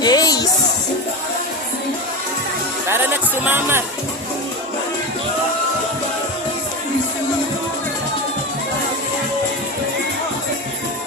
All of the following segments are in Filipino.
Ace! Para nagsumama.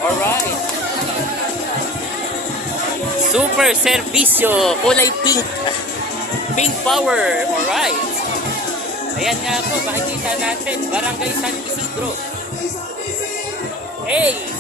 Alright. Super Servisyo. Kulay pink. Pink power. Alright. Ayan nga po. Makikita natin. Barangay San Isidro. Ace!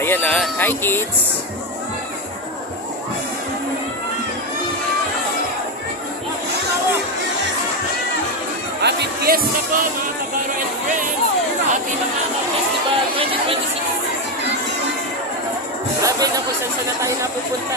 Ayan na. Hi kids. Happy Fiesta po mga kabaro and friends. Happy Makakaw Festival 2026. Grabe na po saan na tayo napupunta.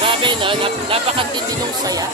Grabe no. Napakantindi nung saya.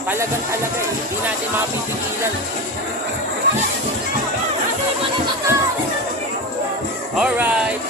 Talagang talaga. Hindi natin mapipigilan. Alright.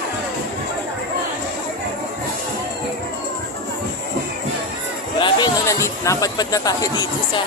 Grabe, no? Napadpad na tayo dito sa...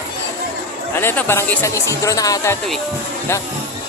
Ano ito? Barangay San Isidro na ata ito eh. Na,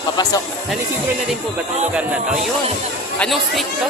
papasok. San Isidro na din po ba itong lugar na ito? Yun. Anong street to?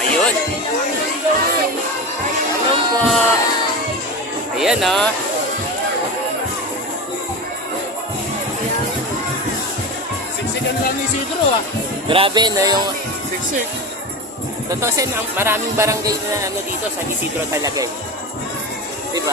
Ayun. Ano po? Ayan o. Siksikan lang ni Isidro ah. Grabe no yung... Siksik. Totoo sin, maraming barangay na ano dito sa Isidro talaga eh. Diba?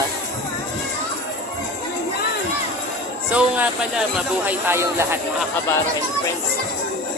So nga pala, mabuhay tayong lahat mga kabaro and friends.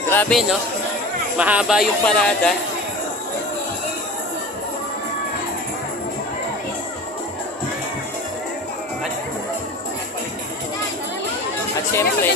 Grabe no? Mahaba yung parada. At syempre,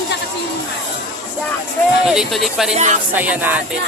tuloy-tuloy pa rin yung saya natin.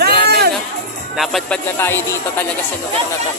Grabe no? Napadpad na tayo dito talaga sa lugar na to.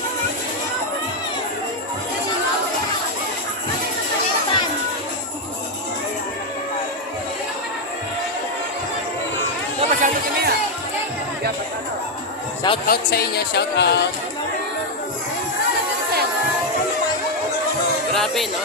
Shout out sa inyo, shout out. Grabe no?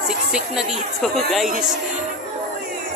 Siksik na dito guys.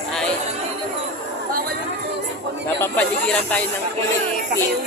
Ay. Napapaligiran tayo ng kulay pink.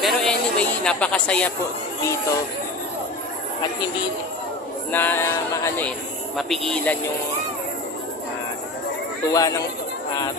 Pero anyway, napakasaya po dito. At hindi na mapigilan yung tuwa ng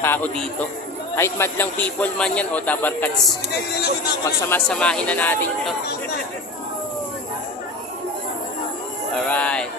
tao dito. Kahit madlang people man yan o dabarkats. Pagsama-samahin na natin ito. Alright.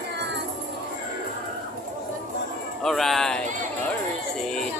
Alright. Alright.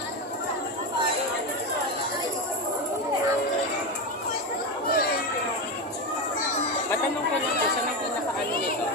Matanong ko lang po, saan ang pinaka-ano nito?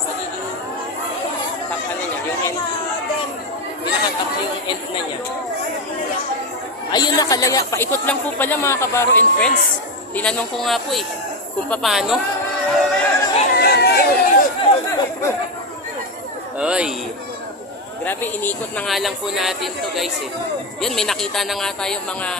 Magiging top ano niya, yung end. Pinaka-top yung end na niya. Ayun na, kalaya. Paikot lang po pala mga kabaro and friends. Tinanong ko nga po eh, kung paano. Oy. Grabe, inikot na nga lang po natin to guys eh. Yan, may nakita na nga tayo mga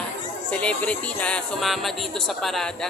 celebrity na sumama dito sa parada.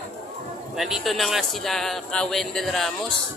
Nandito na nga sila ka Wendell Ramos.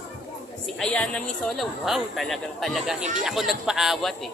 Si Ayana Misola. Wow, talagang talaga. Hindi ako nagpaawat eh.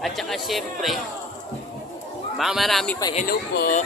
At saka syempre, marami pa. Hello po.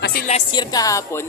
Kasi last year kahapon,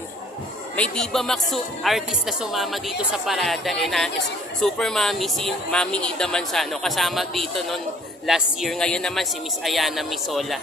may Viva Max artist na sumama dito sa parada eh, na Super Mami, si Mami Ida Manzano, kasama dito noon last year. Ngayon naman si Miss Ayana Misola.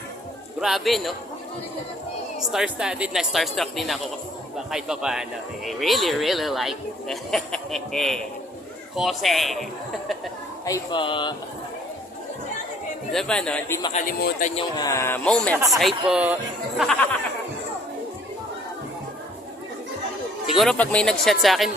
Grabe no? Star-studded na, starstruck din ako kahit pa paano. I really like Kose. Ay po. Diba no? Hindi makalimutan yung moments. Ay po. Siguro pag may nag-shot sa akin,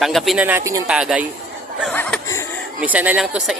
tanggapin na natin yung tagay. Misa na lang to sa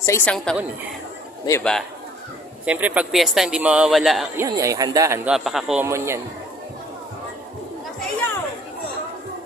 sa isang taon eh. Diba? Siyempre pag piyesta hindi mawawala. Yan ay handaan. Napaka-common yan.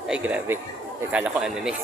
Ay grabe. Kala ko ano eh.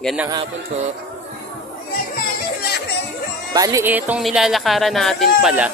Gandang hapon po. Bali etong nilalakaran natin pala.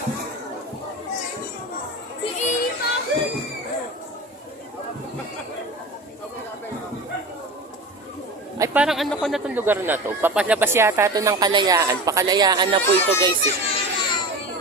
Ay, parang ano ko na itong lugar na to. Papalabas yata to ng Kalayaan. Pakalayaan na po ito, guys, eh.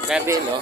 Grabe, no?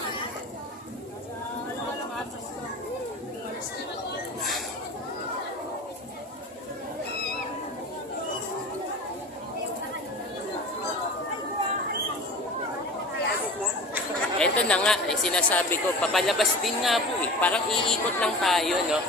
Ito na nga, eh, sinasabi ko, papalabas din nga po eh. Parang iikot lang tayo, no?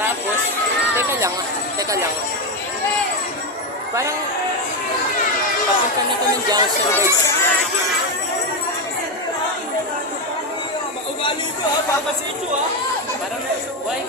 Tapos, teka lang. Parang, papunta na ito ng junction, guys. Ugali ko ha, papasin ko ha. Parang, why,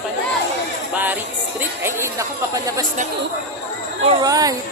Barit Street? Ay, naku, papalabas na to. Alright.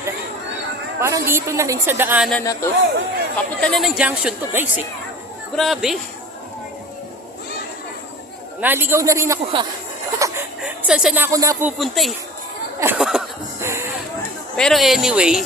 Parang dito na rin sa daanan na to. Papunta na ng junction to, guys, eh. Grabe. Naligaw na rin ako, ha. Saan ako napupunta, eh. Pero anyway,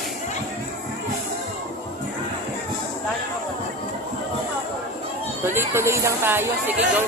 tuloy-tuloy lang tayo. Sige, go.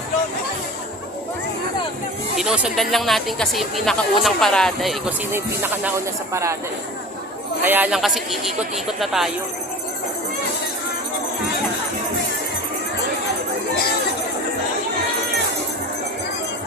Sinusundan lang natin kasi yung pinakaunang parada eh. Kung sino yung pinakanauna sa parada eh. Kaya lang kasi iikot-ikot na tayo.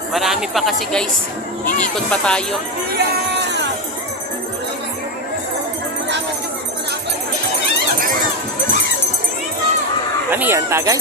Marami pa kasi, guys. Iikot pa tayo. Ano yan? Tagal?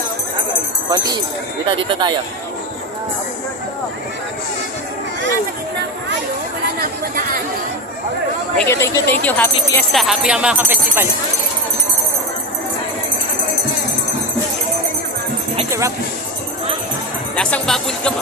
Konti. Dito tayo. Nasa gitna ko kayo, wala na akong madaanan. Thank you. Happy Fiesta. Happy ang mga festival. Ay, sarap. Lasang babul ka mo.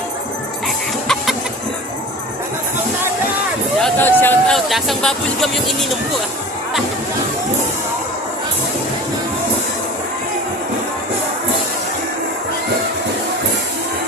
Shout out. Lasang babul gum yung ininom ko, ah.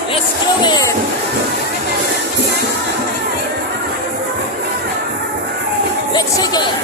Let's do it! Let's shake it!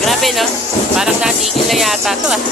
Grabe, no? Parang natigil na yata to, ah.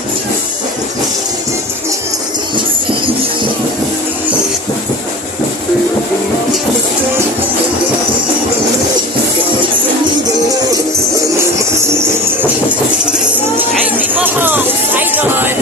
Ay, si Mokongs! Idol!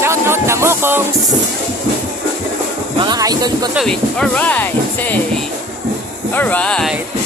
Shout out na Mokongs! Idol ko to eh. Alright, say. Alright.